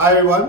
Hi everyone,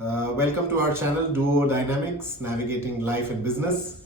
welcome to our channel Duo Dynamics Navigating Life and Business.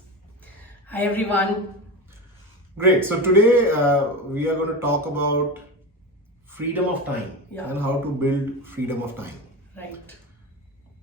Hi everyone. Great, so today we are going to talk about freedom of time and how to build freedom of time. Right.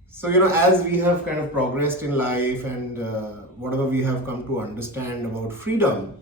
So, as we have kind of progressed in life and whatever we have come to understand about freedom,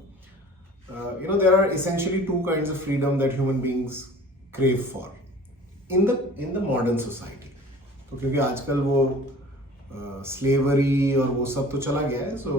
there are essentially two kinds of freedom that human beings crave for in the modern society. तो क्योंकि आजकल वो slavery और वो सब तो चला गया है, सो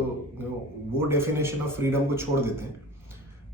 वो डेफिनेशन ऑफ फ्रीडम को छोड़ देते हैं.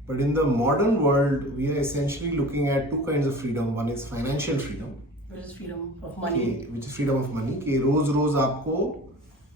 But in the modern world we are essentially looking at two kinds of freedom. One is financial freedom, Which is freedom of money. Which is freedom of money, कि रोज रोज आपको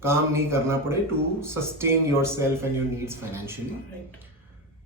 काम नहीं करना पड़े to sustain yourself and your needs financially. Right.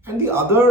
And the other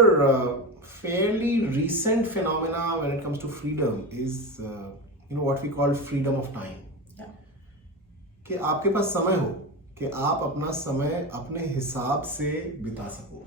fairly recent phenomena when it comes to freedom is what we call freedom of time. Yeah. कि आपके पास समय हो कि आप अपना समय अपने हिसाब से बिता सको.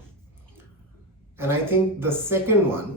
And I think the second one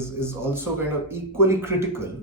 is also kind of equally critical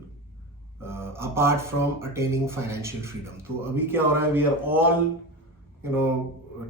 apart from attaining financial freedom. तो अभी क्या हो रहा है, we are all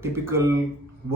typical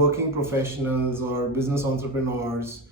working professionals or business entrepreneurs.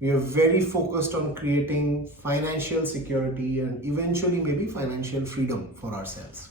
We are very focused on creating financial security and eventually maybe financial freedom for ourselves.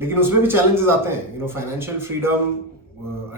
लेकिन उसमें भी challenges आते हैं. Financial freedom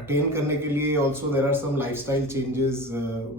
attain करने के लिए also there are some lifestyle changes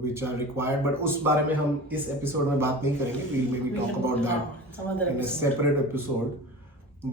which are required. But उस बारे में हम इस episode में बात नहीं करेंगे. We'll maybe talk about that in a separate episode.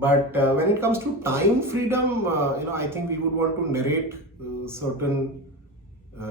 But when it comes to time freedom, I think we would want to narrate certain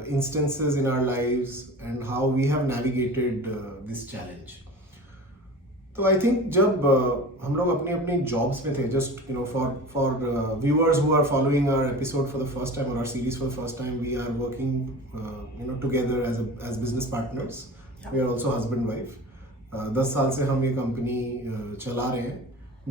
instances in our lives and how we have navigated this challenge. So I think जब हम लोग अपनी अपनी jobs में थे, just for viewers who are following our episode for the first time or our series for the first time, we are working together as business partners. Yeah. We are also husband wife. 10 साल से हम ये company चला रहे हैं.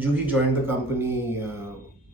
Juhi joined the company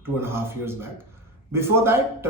2.5 years back. Before that,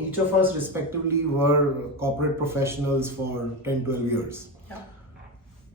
each of us respectively were corporate professionals for 10-12 years. Yeah.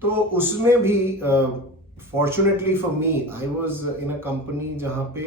तो उसमें भी fortunately for me, I was in a company जहाँ पे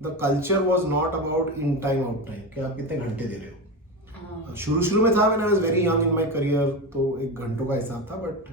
the culture was not about in time out time कि आप कितने घंटे दे रहे हो. शुरू में था when I was very young in my career, तो एक घंटों का हिसाब था. But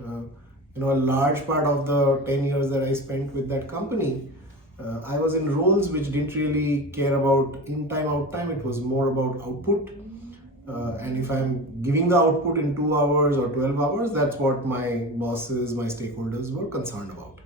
a large part of the 10 years that I spent with that company, I was in roles which didn't really care about in time out time. It was more about output, and if I'm giving the output in 2 hours or 12 hours, that's what my bosses, my stakeholders were concerned about.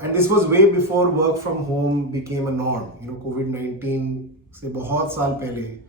And this was way before work from home became a norm. COVID-19 से बहुत साल पहले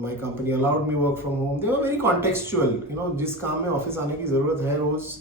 my company allowed me work from home. They were very contextual. जिस काम में office आने की जरूरत है रोज,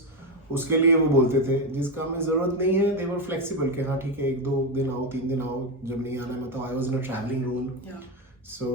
उसके लिए वो बोलते थे. जिस काम में जरूरत नहीं है, they were flexible कि हाँ ठीक है, 1-2 दिन आओ, 3 दिन आओ, जब नहीं आना है. मतलब I was in a traveling role. Yeah. So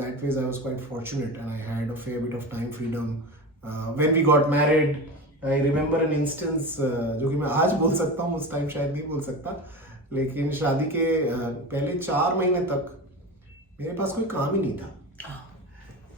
that ways I was quite fortunate and I had a fair bit of time freedom. When we got married, I remember an instance जो कि मैं आज बोल सकता हूँ, उस time शायद नहीं बोल सकता. लेकिन शादी के पहले 4 महीने तक मेरे पास कोई काम ही नहीं था.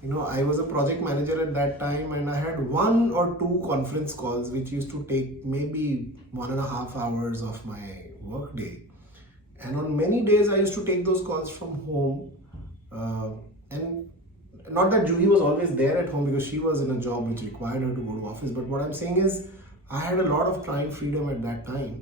I was a project manager at that time and I had 1 or 2 conference calls which used to take maybe 1.5 hours of my work day. And on many days I used to take those calls from home. And not that Juhi was always there at home because she was in a job which required her to go to office. But what I'm saying is I had a lot of time freedom at that time.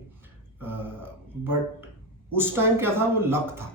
But उस time क्या था, वो luck था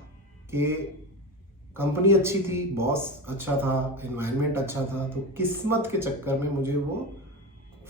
कि company अच्छी थी, boss अच्छा था, एनवायरनमेंट अच्छा था. तो किस्मत के चक्कर में मुझे वो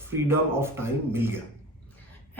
फ्रीडम ऑफ टाइम मिल गया.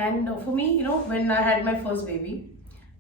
And for me, when I had my first baby,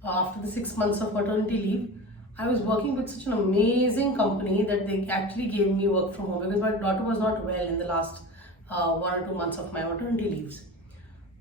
after the 6 months of maternity leave, I was working with such an amazing company that they actually gave me work from home because my daughter was not well in the last 1 or 2 months of my maternity leaves.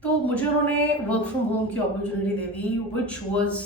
तो मुझे उन्होंने work from home की opportunity they the, which was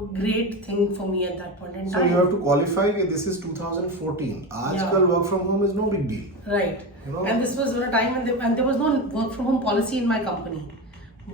a great thing for me at that point in time. So you have to qualify that this is 2014. आजकल work from home is no big deal. Right. And this was at a time when there was no work from home policy in my company.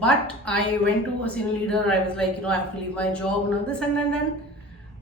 But I went to a senior leader. I was like, I have to leave my job and all this, and then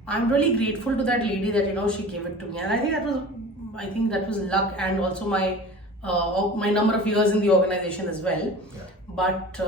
I'm really grateful to that lady that she gave it to me. And I think that was luck, and also my of my number of years in the organization as well. Yeah. But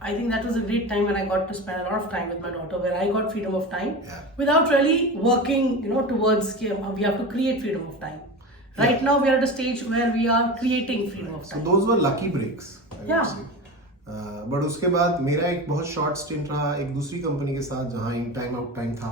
I think that was a great time when I got to spend a lot of time with my daughter, where I got freedom of time without really working, towards we have to create freedom of time. Right now we are at a stage where we are creating freedom of So time. those were lucky breaks, I would Yeah. say. But उसके बाद मेरा एक बहुत short stint रहा एक दूसरी company के साथ जहाँ इन टाइम आउट टाइम था.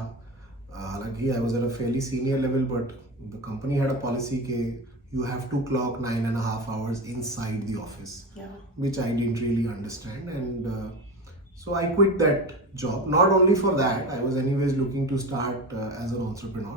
हालांकि I was at a fairly senior level but the company had a policy के you have to clock 9.5 hours inside the office, Yeah. which I didn't really understand, and so I quit that job. Not only for that, I was anyways looking to start as an entrepreneur.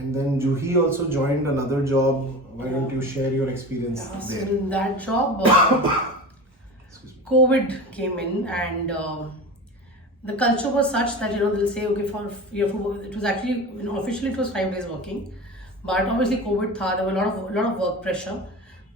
And then Juhi also joined another job. Why don't you share your experience Yeah, so there? in that job, Excuse me. COVID came in, and the culture was such that they'll say, okay, you have to work. It was actually officially it was 5 days working, but obviously COVID था, there were a lot of work pressure.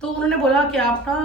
तो उन्होंने बोला कि आप ना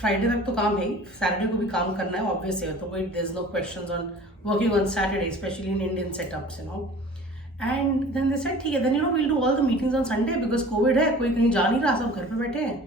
Friday तक तो काम है, सैटरडे को भी काम करना है, ऑब्वियस है. तो कोई there is no questions on working on Saturday, specially in Indian setups, and then they said ठीक है, then we'll do all the meetings on Sunday because COVID है, कोई कहीं जा नहीं रहा, सब घर पे बैठे हैं,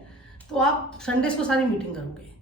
तो आप संडेज को सारी मीटिंग करोगे.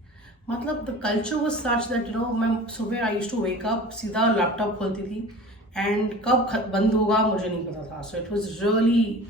मतलब the culture was such that मैं सुबह I used to wake up, सीधा लैपटॉप खोलती थी, एंड कब बंद होगा मुझे नहीं पता था. So it was really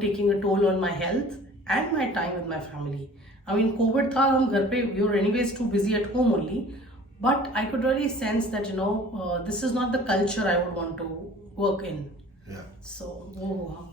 taking a toll on my health and my time with my family. I mean COVID था, हम घर पे we were anyways too busy at home only, but I could really sense that this is not the culture I would want to work in. Yeah. So वो हुआ.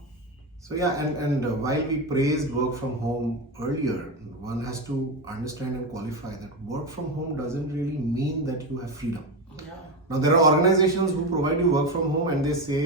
So yeah, and while we praised work from home earlier, one has to understand and qualify that work from home doesn't really mean that you have freedom. Yeah. Now there are organizations who provide you work from home and they say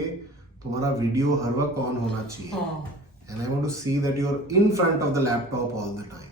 तुम्हारा video हर वक्त on होना चाहिए, and I want to see that you're in front of the laptop all the time.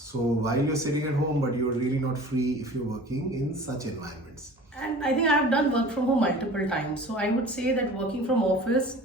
So while you're sitting at home, but you're really not free if you're working in such environments. And I think I have done work from home multiple times. So I would say that working from office,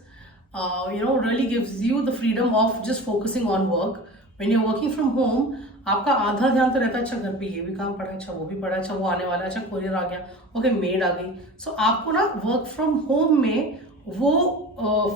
really gives you the freedom of just focusing on work. When you're working from home, आपका आधा ध्यान तो रहता है, अच्छा घर पे ये भी काम पड़ा, अच्छा वो भी पड़ा, अच्छा वो आने वाला है, अच्छा कोरियर आ गया, ओके मेड आ गई. सो आपको ना वर्क फ्रॉम होम में वो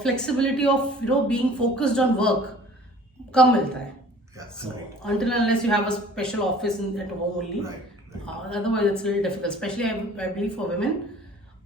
flexibility of being focused on work कम मिलता है. Yeah, So correct. until unless you have a special office at home only, Right. otherwise it's a little difficult. Especially I believe for women,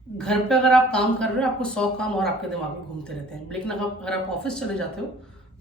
घर पे अगर आप काम कर रहे हो, आपको 100 काम और आपके दिमाग में घूमते रहते हैं. लेकिन अगर आप ऑफिस चले जाते हो,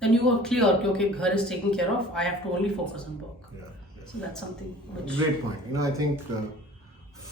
then you are clear कि okay, घर is taken care of. I have to only focus on work. Yeah. So that's something which. Great point. I think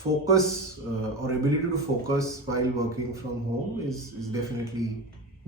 focus or ability to focus while working from home is definitely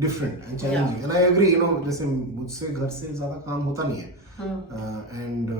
different and challenging. Yeah. And I agree. जैसे मुझसे घर से ज़्यादा काम होता नहीं है. And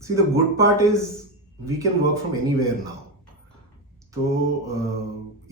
see, the good part is we can work from anywhere now. So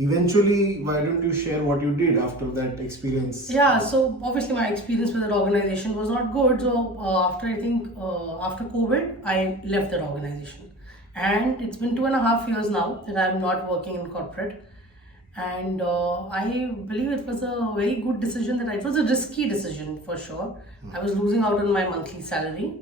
eventually, why don't you share what you did after that experience? Yeah, so obviously my experience with that organization was not good. So after COVID, I left that organization, and it's been 2.5 years now that I'm not working in corporate. And I believe it was a very good decision. It was a risky decision for sure. I was losing out on my monthly salary,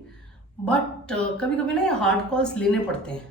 but कभी-कभी ना ये hard calls लेने पड़ते हैं.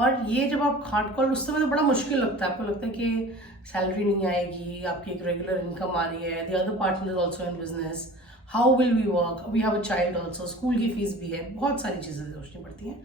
और ये जब आप हार्ड कॉल, उस समय तो बड़ा मुश्किल लगता है. आपको लगता है कि सैलरी नहीं आएगी, आपकी एक रेगुलर इनकम आ रही है, the other partner also in business, how will we work, we have a child also, school की फीस भी है, बहुत सारी चीज़ें सोचनी पड़ती हैं.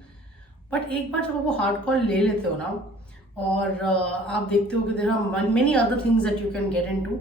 बट एक बार जब आप वो हार्ड कॉल ले लेते हो ना, और आप देखते हो कि there are many other things that you can get into,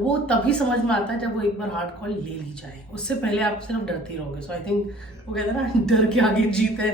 वो तभी समझ में आता है जब वो एक बार हार्ड कॉल ले ली जाए. उससे पहले आप सिर्फ डरते रहोगे. सो आई थिंक वो कहते हैं ना, डर के आगे जीत है.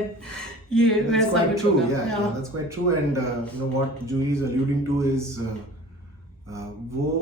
ये That's वैसा quite कुछ true. होगा. Yeah, that's quite true. And what Juhi is alluding to is वो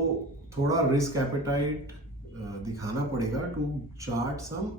थोड़ा risk appetite दिखाना पड़ेगा to chart some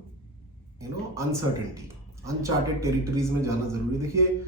uncertainty. Uncharted territories में जाना जरूरी है. देखिए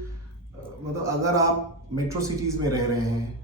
मतलब अगर आप मेट्रो सिटीज में रह रहे हैं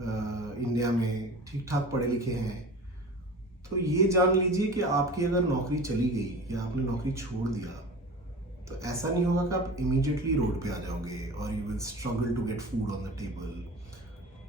इंडिया में, ठीक ठाक पढ़े लिखे हैं, तो ये जान लीजिए कि आपकी अगर नौकरी चली गई या आपने नौकरी छोड़ दिया, तो ऐसा नहीं होगा कि आप इमीडिएटली रोड पे आ जाओगे और you will struggle to get food on the table.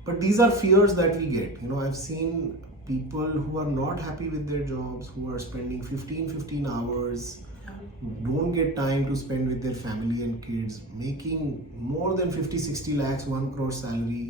But these are fears that we get. I have seen people who are not happy with their jobs, who are spending 15 hours, don't get time to spend with their family and kids, making more than 50-60 lakhs, 1 crore salary,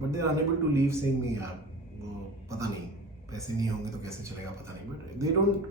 but they're unable to leave saying नहीं यार वो पता नहीं पैसे नहीं होंगे तो कैसे चलेगा पता नहीं. But they don't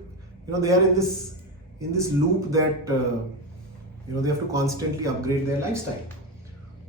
they are in this loop that they have to constantly upgrade their lifestyle.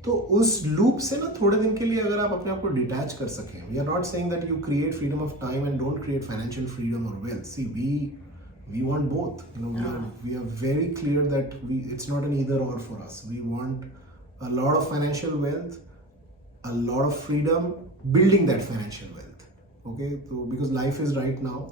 तो उस लूप से ना थोड़े दिन के लिए अगर आप अपने आप को डिटैच कर सकें, we are not saying that you create freedom of time and don't create financial freedom और wealth. See we want both. We are very clear that it's not an either or for us. We want a lot of financial wealth, a lot of freedom, building that financial wealth. Okay, so because life is right now,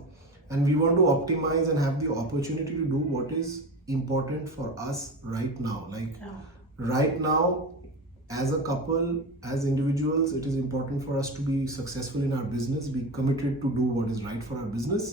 and we want to optimize and have the opportunity to do what is important for us right now. Right now, as a couple, as individuals, it is important for us to be successful in our business, be committed to do what is right for our business.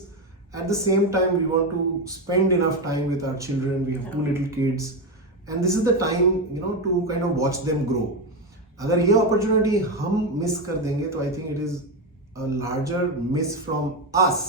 At the same time, we want to spend enough time with our children. We have 2 little kids, and this is the time to kind of watch them grow. अगर ये opportunity हम miss कर देंगे तो I think it is a larger miss from us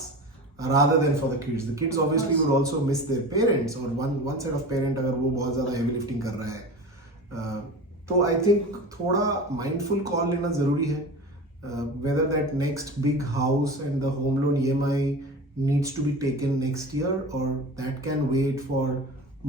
rather than for the kids. The kids obviously would also miss their parents, or one set of parent अगर वो बहुत ज़्यादा heavy lifting कर रहा है, तो I think थोड़ा mindful call लेना ज़रूरी है. Whether that next big house and the home loan EMI needs to be taken next year, or that can wait for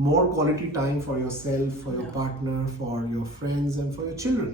more quality time for yourself, for your partner, for your friends and for your children.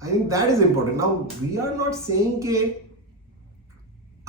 I think that is important. Now we are not saying कि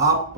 आप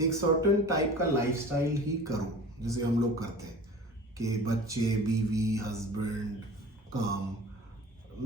एक certain type का lifestyle ही करो जैसे हम लोग करते हैं कि बच्चे, बीवी, husband, काम.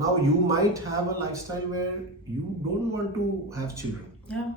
Now you might have a lifestyle where you don't want to have children. Yeah.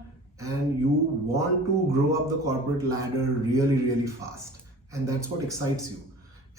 And you want to grow up the corporate ladder really, really fast. And that's what excites you.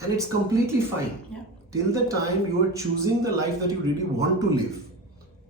And it's completely fine. Yeah. Till the time you are choosing the life that you really want to live.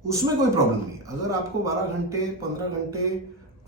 उसमें कोई problem नहीं. अगर आपको 12 घंटे 15 घंटे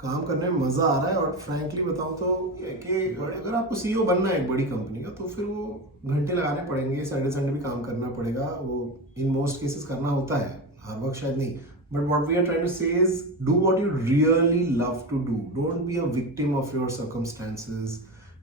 काम करने में मजा आ रहा है, और फ्रैंकली बताऊं तो ये कि अगर आपको सीईओ बनना है एक बड़ी कंपनी का, तो फिर वो घंटे लगाने पड़ेंगे, सैटरडे संडे भी काम करना पड़ेगा. वो इन मोस्ट केसेस करना होता है, हर वक्त शायद नहीं. But what we are trying to say is, do what you really love to do. Don't be a victim of your circumstances.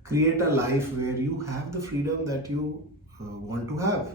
Create a life where you have the freedom that you want to have.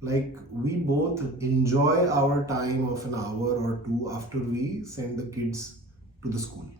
Like, we both enjoy our time of an hour or 2 after we send the kids to the school.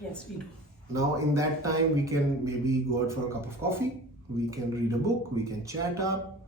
Yes, we do. Now, in that time, we can maybe go out for a cup of coffee. We can read a book. We can chat up.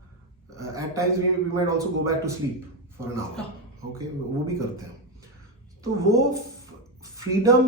At times, we might also go back to sleep for an hour. Okay, वो भी करते हैं. तो वो freedom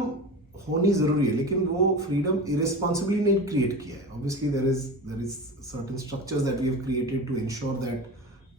होनी ज़रूरी है, लेकिन वो फ्रीडम इरेस्पॉन्सिबली नहीं क्रिएट किया है. Obviously there is certain structures that we have created to ensure that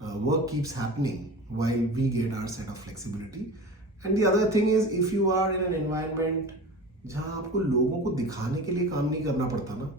work keeps happening while we get our set of flexibility. And the other thing is, if you are in an environment जहाँ आपको लोगों को दिखाने के लिए काम नहीं करना पड़ता ना,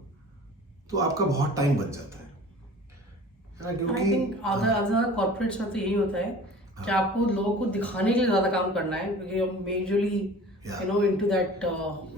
तो आपका बहुत टाइम बच जाता है. क्योंकि आई थिंक अदर कॉर्पोरेट्स में तो यही होता है कि आपको लोगों को दिखाने के लिए ज्यादा काम करना है, क्योंकि majorly into that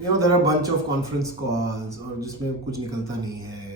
there are a bunch of conference calls और जिसमें कुछ निकलता नहीं है.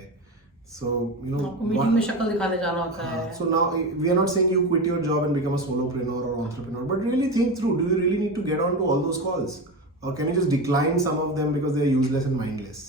So आपको मीटिंग में शक्ल दिखाने जाना होता है. So now we are not saying you quit your job and become a solopreneur or entrepreneur, but really think through, do you really need to get on to all those calls, or can you just decline some of them because they are useless and mindless?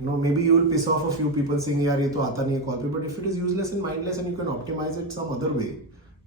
Maybe you will piss off a few people saying यार ये तो आता नहीं है call पे, but if it is useless and mindless and you can optimize it some other way,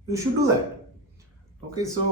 you should do that. Okay, so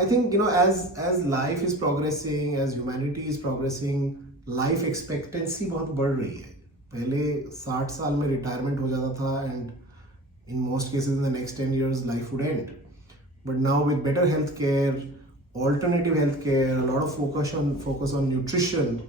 I think as life is progressing, as humanity is progressing, life expectancy बहुत बढ़ रही है. पहले 60 साल में retirement हो जाता था, and in most cases in the next 10 years life would end. But now with better healthcare, alternative healthcare, a lot of focus on nutrition,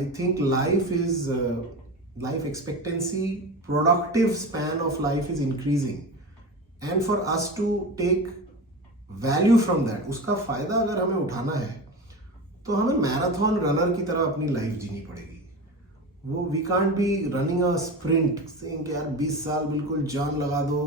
I think life expectancy, productive span of life is increasing. And for us to take value from that, उसका फायदा अगर हमें उठाना है, तो हमें marathon runner की तरह अपनी लाइफ जीनी पड़ेगी. वो we can't be running a sprint saying कि यार 20 साल बिल्कुल जान लगा दो,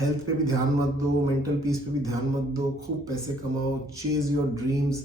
हेल्थ पे भी ध्यान मत दो, मेंटल पीस पे भी ध्यान मत दो, खूब पैसे कमाओ, चेज योर ड्रीम्स,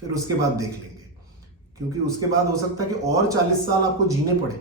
फिर उसके बाद देख लेंगे. क्योंकि उसके बाद हो सकता है कि और 40 साल आपको जीने पड़े.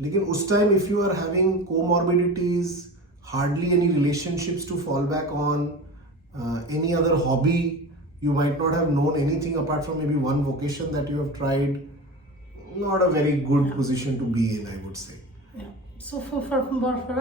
लेकिन उस time if you are having comorbidities, hardly any relationships to fall back on, any other hobby, you might not have known anything apart from maybe one vocation that you have tried. Not a very good position to be in, I would say. Yeah. So for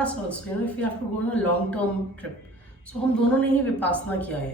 us also, if you have to go on a long term trip, so हम दोनों ने ही विपासना किया है,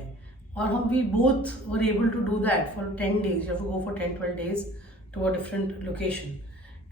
और हम we both were able to do that for 10 days. You have to go for 10-12 days to a different location.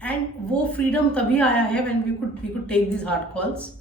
And वो freedom तभी आया है when we could take these hard calls.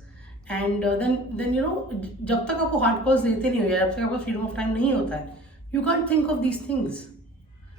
And then you know, जब तक आप वो hard calls लेते नहीं हो या जब तक आपका freedom of time नहीं होता है, you can't think of these things.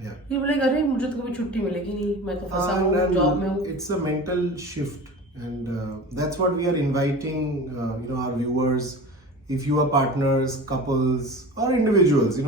Yeah. You will like, अरे मुझे तो कभी छुट्टी मिलेगी नहीं, मैं तो फंसा हूँ जॉब में हूँ. It's a mental shift, and that's what we are inviting, our viewers. If you are partners, couples, or individuals,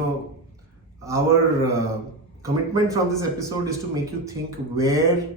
our commitment from this episode is to make you think where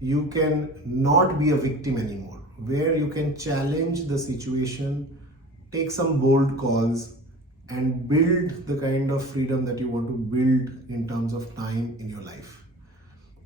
you can not be a victim anymore, where you can challenge the situation, take some bold calls, and build the kind of freedom that you want to build in terms of time in your life.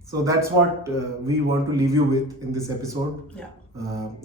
So that's what we want to leave you with in this episode. Yeah.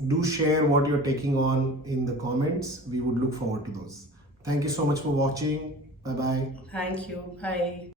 Do share what you're taking on in the comments. We would look forward to those. Thank you so much for watching. Bye bye. Thank you. Bye.